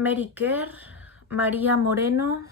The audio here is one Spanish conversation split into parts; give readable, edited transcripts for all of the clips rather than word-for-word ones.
Mary Kerr, María Moreno,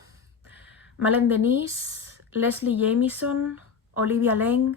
Malène Denis, Leslie Jamieson, Olivia Laing,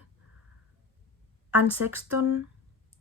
Anne Sexton,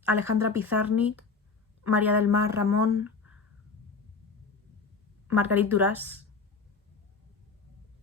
Alejandra Pizarnik, María del Mar Ramón, Marguerite Duras.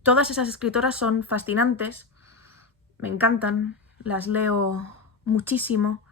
Todas esas escritoras son fascinantes, me encantan, las leo muchísimo,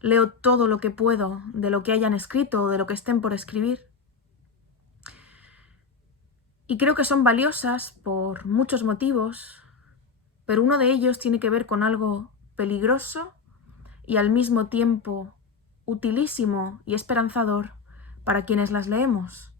leo todo lo que puedo de lo que hayan escrito o de lo que estén por escribir. Y creo que son valiosas por muchos motivos, pero uno de ellos tiene que ver con algo peligroso y al mismo tiempo utilísimo y esperanzador para quienes las leemos.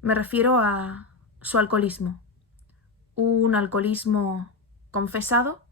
Me refiero a su alcoholismo. Un alcoholismo confesado,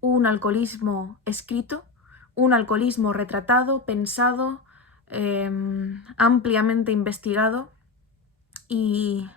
un alcoholismo escrito, un alcoholismo retratado, pensado, ampliamente investigado y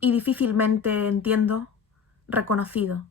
difícilmente, entiendo, reconocido.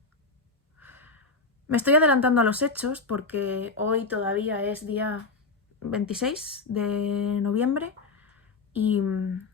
Me estoy adelantando a los hechos porque hoy todavía es día 26 de noviembre y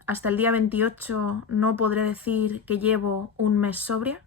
hasta el día 28 no podré decir que llevo un mes sobria.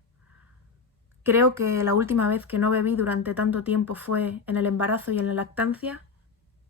Creo que la última vez que no bebí durante tanto tiempo fue en el embarazo y en la lactancia,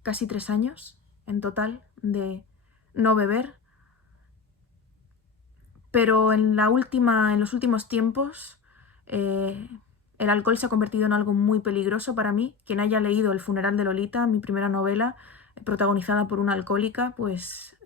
casi 3 años en total de no beber. Pero en los últimos tiempos el alcohol se ha convertido en algo muy peligroso para mí. Quien haya leído El funeral de Lolita, mi primera novela, protagonizada por una alcohólica, pues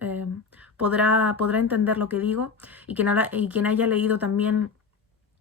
podrá entender lo que digo. Y quien haya leído también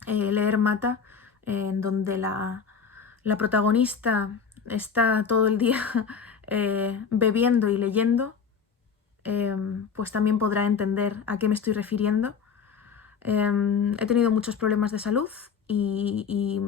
Leer mata, en donde la protagonista está todo el día bebiendo y leyendo, pues también podrá entender a qué me estoy refiriendo. He tenido muchos problemas de salud y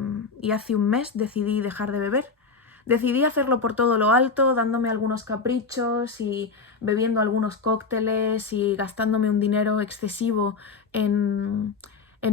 hace un mes decidí dejar de beber. Decidí hacerlo por todo lo alto, dándome algunos caprichos y bebiendo algunos cócteles y gastándome un dinero excesivo en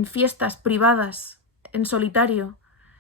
fiestas privadas, en solitario,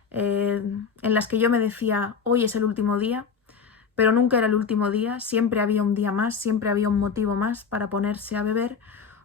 en las que yo me decía, hoy es el último día, pero nunca era el último día, siempre había un día más, siempre había un motivo más para ponerse a beber.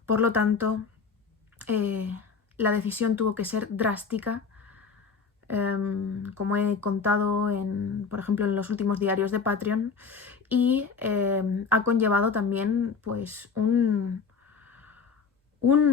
Por lo tanto, la decisión tuvo que ser drástica, como he contado por ejemplo, en los últimos diarios de Patreon, y ha conllevado también pues un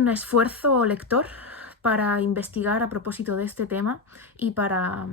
esfuerzo lector para investigar a propósito de este tema y para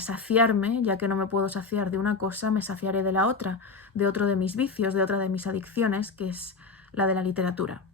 saciarme, ya que no me puedo saciar de una cosa, me saciaré de la otra, de otro de mis vicios, de otra de mis adicciones, que es la de la literatura.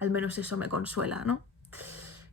Al menos eso me consuela, ¿no?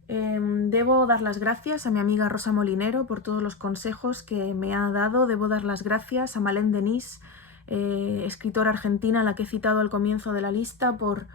Debo dar las gracias a mi amiga Rosa Molinero por todos los consejos que me ha dado. Debo dar las gracias a Malène Denis, escritora argentina a la que he citado al comienzo de la lista, por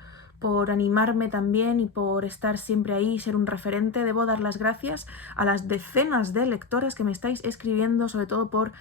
animarme también y por estar siempre ahí y ser un referente. Debo dar las gracias a las decenas de lectoras que me estáis escribiendo, sobre todo por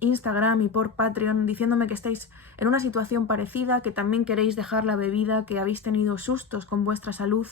Instagram y por Patreon, diciéndome que estáis en una situación parecida, que también queréis dejar la bebida, que habéis tenido sustos con vuestra salud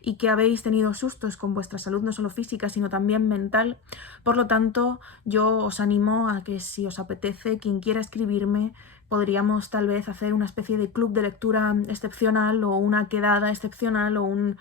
y que habéis tenido sustos con vuestra salud no solo física sino también mental. Por lo tanto, yo os animo a que, si os apetece, quien quiera escribirme, podríamos tal vez hacer una especie de club de lectura excepcional o una quedada excepcional o un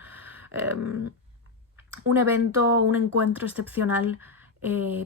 evento, un encuentro excepcional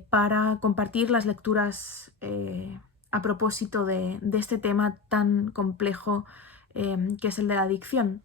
para compartir las lecturas a propósito de este tema tan complejo que es el de la adicción.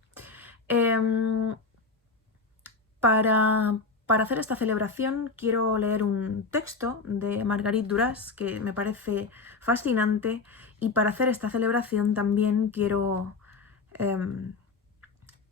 Para hacer esta celebración quiero leer un texto de Marguerite Duras que me parece fascinante, y para hacer esta celebración también quiero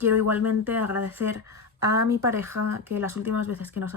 igualmente agradecer a mi pareja que las últimas veces que nos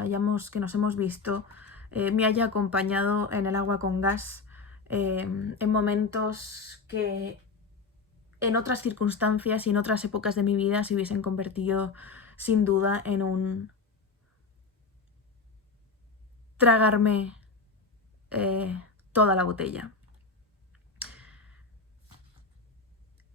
hemos visto me haya acompañado en el agua con gas en momentos que en otras circunstancias y en otras épocas de mi vida se hubiesen convertido sin duda en un tragarme toda la botella.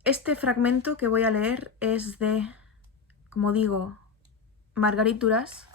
Este fragmento que voy a leer es de, como digo, Marguerite Duras,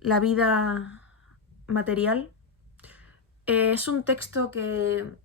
La vida material. Es un texto que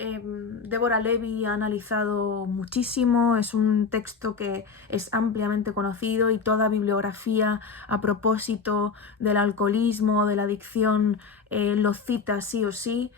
Deborah Levy ha analizado muchísimo, es un texto que es ampliamente conocido y toda bibliografía a propósito del alcoholismo, de la adicción, lo cita sí o sí.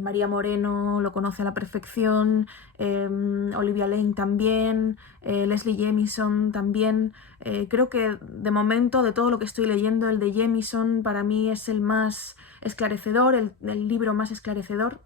María Moreno lo conoce a la perfección, Olivia Lane también, Leslie Jamieson también. Creo que de momento, de todo lo que estoy leyendo, el de Jamieson para mí es el más esclarecedor, el libro más esclarecedor.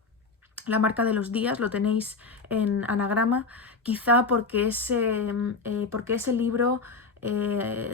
La marca de los días lo tenéis en Anagrama, quizá porque ese libro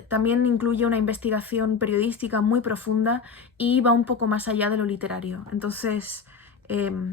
también incluye una investigación periodística muy profunda y va un poco más allá de lo literario. Entonces,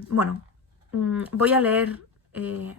bueno, voy a leer,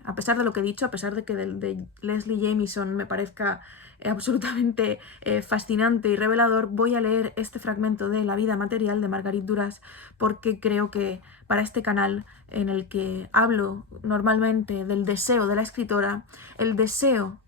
a pesar de lo que he dicho, a pesar de que de Leslie Jamieson me parezca absolutamente fascinante y revelador, voy a leer este fragmento de La vida material de Marguerite Duras porque creo que para este canal en el que hablo normalmente del deseo de la escritora, el deseo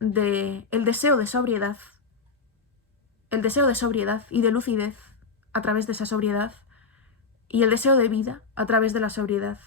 de sobriedad, el deseo de sobriedad y de lucidez a través de esa sobriedad y el deseo de vida a través de la sobriedad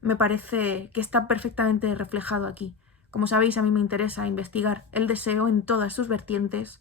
me parece que está perfectamente reflejado aquí. Como sabéis, a mí me interesa investigar el deseo en todas sus vertientes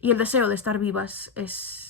y el deseo de estar vivas es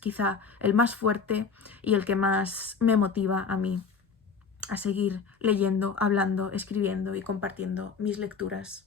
quizá el más fuerte y el que más me motiva a mí a seguir leyendo, hablando, escribiendo y compartiendo mis lecturas.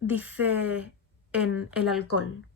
Dice en El alcohol,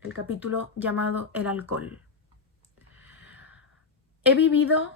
el capítulo llamado El alcohol. He vivido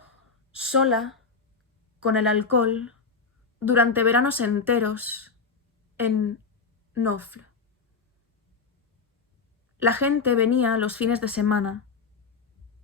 sola con el alcohol durante veranos enteros en Nofle. La gente venía los fines de semana.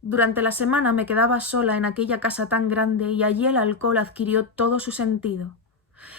Durante la semana me quedaba sola en aquella casa tan grande y allí el alcohol adquirió todo su sentido.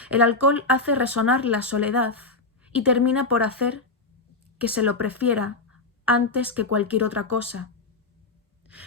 El alcohol hace resonar la soledad y termina por hacer que se lo prefiera antes que cualquier otra cosa.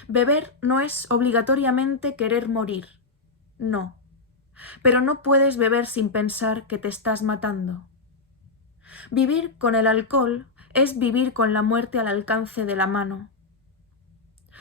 Beber no es obligatoriamente querer morir, no. Pero no puedes beber sin pensar que te estás matando. Vivir con el alcohol es vivir con la muerte al alcance de la mano.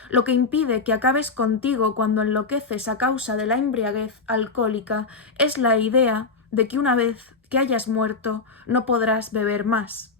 Lo que impide que acabes contigo cuando enloqueces a causa de la embriaguez alcohólica es la idea de que una vez que hayas muerto no podrás beber más.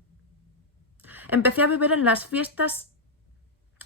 Empecé a beber en las fiestas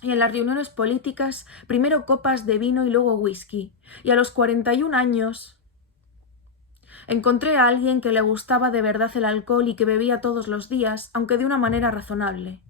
y en las reuniones políticas, primero copas de vino y luego whisky, y a los 41 años encontré a alguien que le gustaba de verdad el alcohol y que bebía todos los días, aunque de una manera razonable.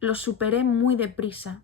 Lo superé muy deprisa.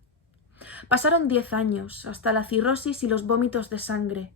Pasaron 10 años, hasta la cirrosis y los vómitos de sangre.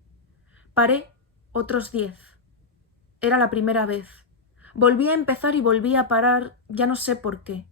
Paré otros 10. Era la primera vez. Volví a empezar y volví a parar, ya no sé por qué.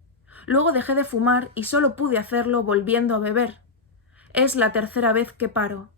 Luego dejé de fumar y solo pude hacerlo volviendo a beber. Es la tercera vez que paro.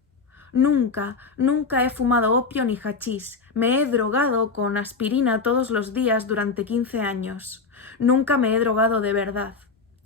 Nunca he fumado opio ni hachís. Me he drogado con aspirina todos los días durante 15 años. Nunca me he drogado de verdad.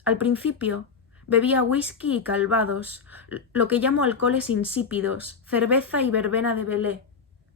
Al principio bebía whisky y calvados, lo que llamo alcoholes insípidos, cerveza y verbena de Belé.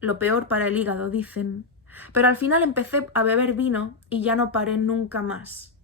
Lo peor para el hígado, dicen. Pero al final empecé a beber vino y ya no paré nunca más.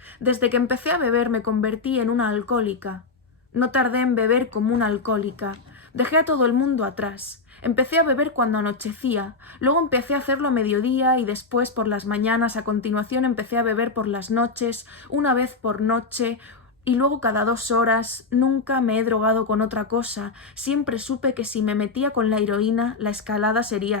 Desde que empecé a beber me convertí en una alcohólica. No tardé en beber como una alcohólica. Dejé a todo el mundo atrás. Empecé a beber cuando anochecía, luego empecé a hacerlo a mediodía y después por las mañanas, a continuación empecé a beber por las noches, una vez por noche, y luego cada 2 horas. Nunca me he drogado con otra cosa. Siempre supe que si me metía con la heroína, la escalada sería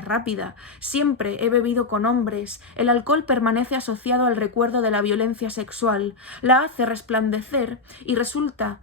rápida. Siempre he bebido con hombres. El alcohol permanece asociado al recuerdo de la violencia sexual. La hace resplandecer y resulta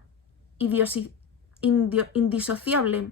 indisociable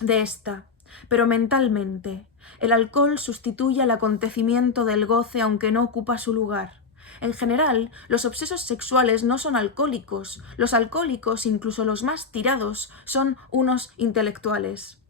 de esta. Pero mentalmente, el alcohol sustituye al acontecimiento del goce aunque no ocupa su lugar. En general, los obsesos sexuales no son alcohólicos. Los alcohólicos, incluso los más tirados, son unos intelectuales.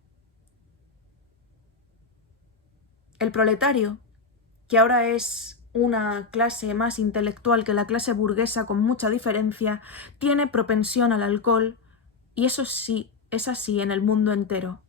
El proletario, que ahora es una clase más intelectual que la clase burguesa con mucha diferencia, tiene propensión al alcohol, y eso sí, es así en el mundo entero.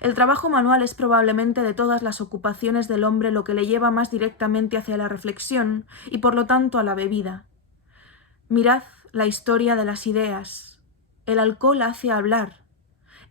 El trabajo manual es probablemente de todas las ocupaciones del hombre lo que le lleva más directamente hacia la reflexión y por lo tanto a la bebida. Mirad la historia de las ideas. El alcohol hace hablar.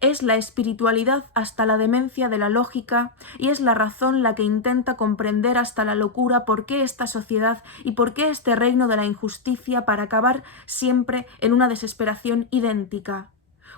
Es la espiritualidad hasta la demencia de la lógica y es la razón la que intenta comprender hasta la locura por qué esta sociedad y por qué este reino de la injusticia para acabar siempre en una desesperación idéntica.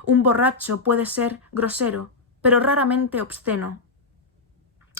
Un borracho puede ser grosero, pero raramente obsceno.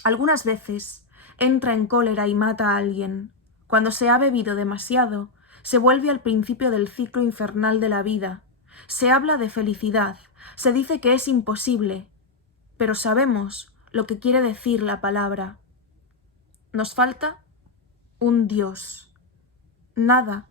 Algunas veces entra en cólera y mata a alguien. Cuando se ha bebido demasiado, se vuelve al principio del ciclo infernal de la vida. Se habla de felicidad, se dice que es imposible, pero sabemos lo que quiere decir la palabra. Nos falta un Dios. Nada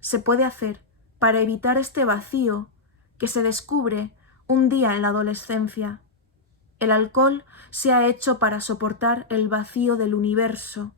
se puede hacer para evitar este vacío que se descubre un día en la adolescencia. El alcohol se ha hecho para soportar el vacío del universo,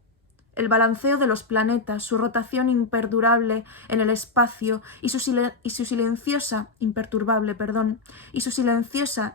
el balanceo de los planetas, su rotación imperdurable en el espacio y su silenciosa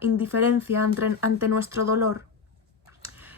indiferencia ante nuestro dolor.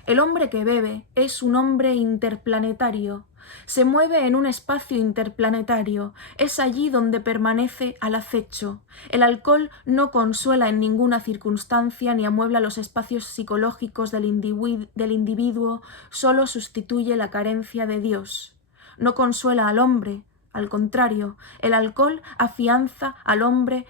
El hombre que bebe es un hombre interplanetario. Se mueve en un espacio interplanetario. Es allí donde permanece al acecho. El alcohol no consuela en ninguna circunstancia ni amuebla los espacios psicológicos del individuo, solo sustituye la carencia de Dios. No consuela al hombre. Al contrario, el alcohol afianza al hombre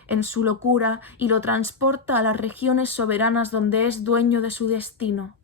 en su locura y lo transporta a las regiones soberanas donde es dueño de su destino.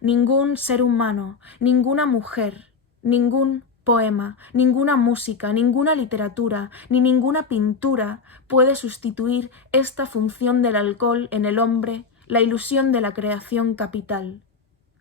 Ningún ser humano, ninguna mujer, ningún poema, ninguna música, ninguna literatura, ni ninguna pintura puede sustituir esta función del alcohol en el hombre, la ilusión de la creación capital.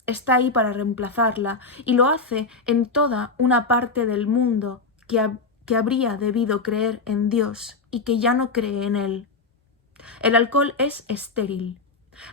Está ahí para reemplazarla y lo hace en toda una parte del mundo que habría debido creer en Dios y que ya no cree en él. El alcohol es estéril.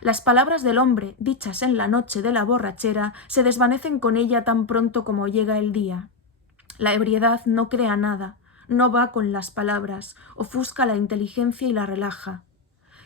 Las palabras del hombre, dichas en la noche de la borrachera, se desvanecen con ella tan pronto como llega el día. La ebriedad no crea nada, no va con las palabras, ofusca la inteligencia y la relaja.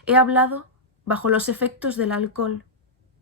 He hablado bajo los efectos del alcohol.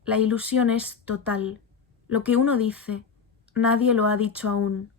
La ilusión es total. Lo que uno dice, nadie lo ha dicho aún.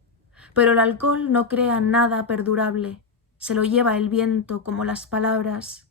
Pero el alcohol no crea nada perdurable. Se lo lleva el viento como las palabras.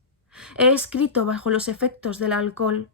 He escrito bajo los efectos del alcohol.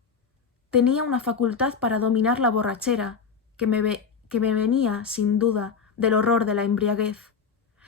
Tenía una facultad para dominar la borrachera, que me venía, sin duda, del horror de la embriaguez.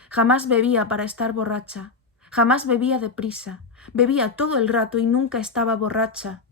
Jamás bebía para estar borracha, jamás bebía deprisa, bebía todo el rato y nunca estaba borracha.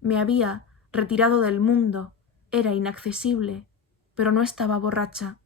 Me había retirado del mundo, era inaccesible, pero no estaba borracha.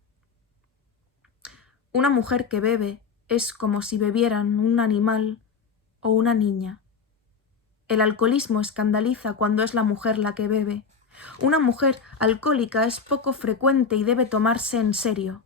Una mujer que bebe es como si bebieran un animal o una niña. El alcoholismo escandaliza cuando es la mujer la que bebe. Una mujer alcohólica es poco frecuente y debe tomarse en serio.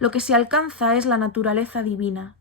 Lo que se alcanza es la naturaleza divina.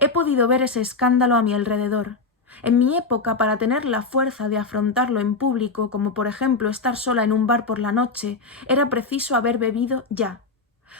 He podido ver ese escándalo a mi alrededor. En mi época, para tener la fuerza de afrontarlo en público, como por ejemplo estar sola en un bar por la noche, era preciso haber bebido ya.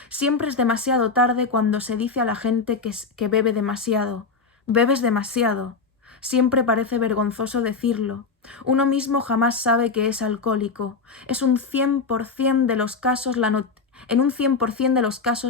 Siempre es demasiado tarde cuando se dice a la gente que bebe demasiado. Bebes demasiado. Siempre parece vergonzoso decirlo. Uno mismo jamás sabe que es alcohólico. En un 100% de los casos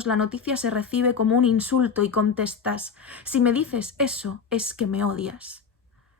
la noticia se recibe como un insulto y contestas: si me dices eso, es que me odias.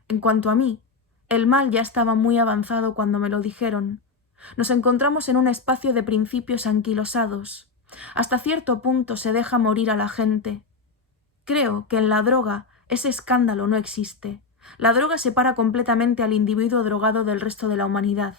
En cuanto a mí, el mal ya estaba muy avanzado cuando me lo dijeron. Nos encontramos en un espacio de principios anquilosados. Hasta cierto punto se deja morir a la gente. Creo que en la droga ese escándalo no existe. La droga separa completamente al individuo drogado del resto de la humanidad.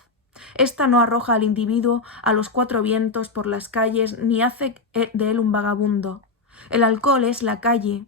Esta no arroja al individuo a los cuatro vientos por las calles ni hace de él un vagabundo. El alcohol es la calle,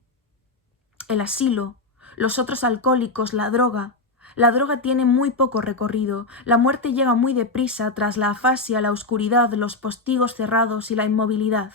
el asilo, los otros alcohólicos, la droga. La droga tiene muy poco recorrido. La muerte llega muy deprisa tras la afasia, la oscuridad, los postigos cerrados y la inmovilidad.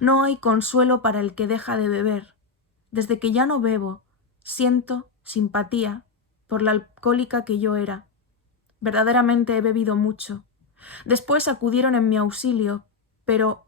No hay consuelo para el que deja de beber. Desde que ya no bebo, siento simpatía por la alcohólica que yo era. Verdaderamente he bebido mucho. Después acudieron en mi auxilio, pero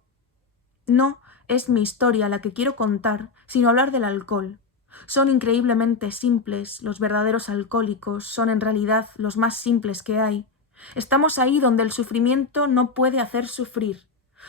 no es mi historia la que quiero contar, sino hablar del alcohol. Son increíblemente simples, los verdaderos alcohólicos son en realidad los más simples que hay. Estamos ahí donde el sufrimiento no puede hacer sufrir.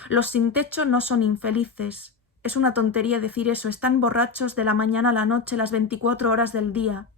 Los sin techo no son infelices. Es una tontería decir eso, están borrachos de la mañana a la noche las 24 horas del día.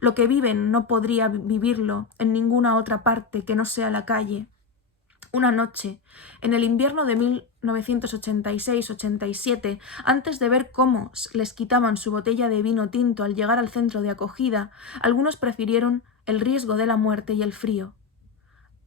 Lo que viven no podría vivirlo en ninguna otra parte que no sea la calle. Una noche, en el invierno de 1986-87, antes de ver cómo les quitaban su botella de vino tinto al llegar al centro de acogida, algunos prefirieron el riesgo de la muerte y el frío.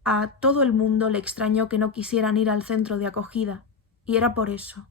A todo el mundo le extrañó que no quisieran ir al centro de acogida, y era por eso.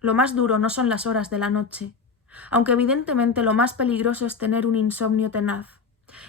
Lo más duro no son las horas de la noche, aunque evidentemente lo más peligroso es tener un insomnio tenaz.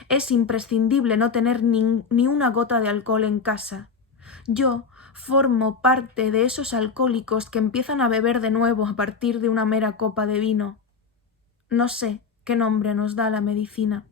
Es imprescindible no tener ni una gota de alcohol en casa. Yo formo parte de esos alcohólicos que empiezan a beber de nuevo a partir de una mera copa de vino. No sé qué nombre nos da la medicina.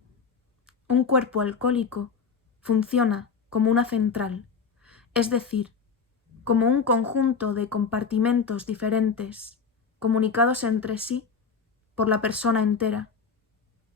Un cuerpo alcohólico funciona como una central, es decir, como un conjunto de compartimentos diferentes, comunicados entre sí por la persona entera.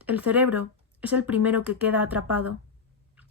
El cerebro es el primero que queda atrapado.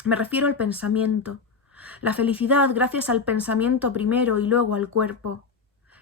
Me refiero al pensamiento. La felicidad gracias al pensamiento primero y luego al cuerpo.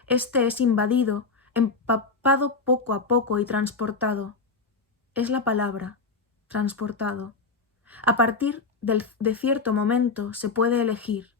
Este es invadido, empapado poco a poco y transportado. Es la palabra, transportado. A partir de cierto momento se puede elegir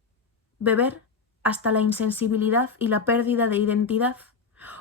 beber hasta la insensibilidad y la pérdida de identidad,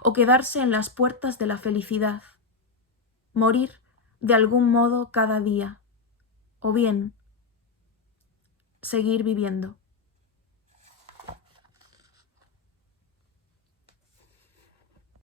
o quedarse en las puertas de la felicidad, morir de algún modo cada día, o bien seguir viviendo.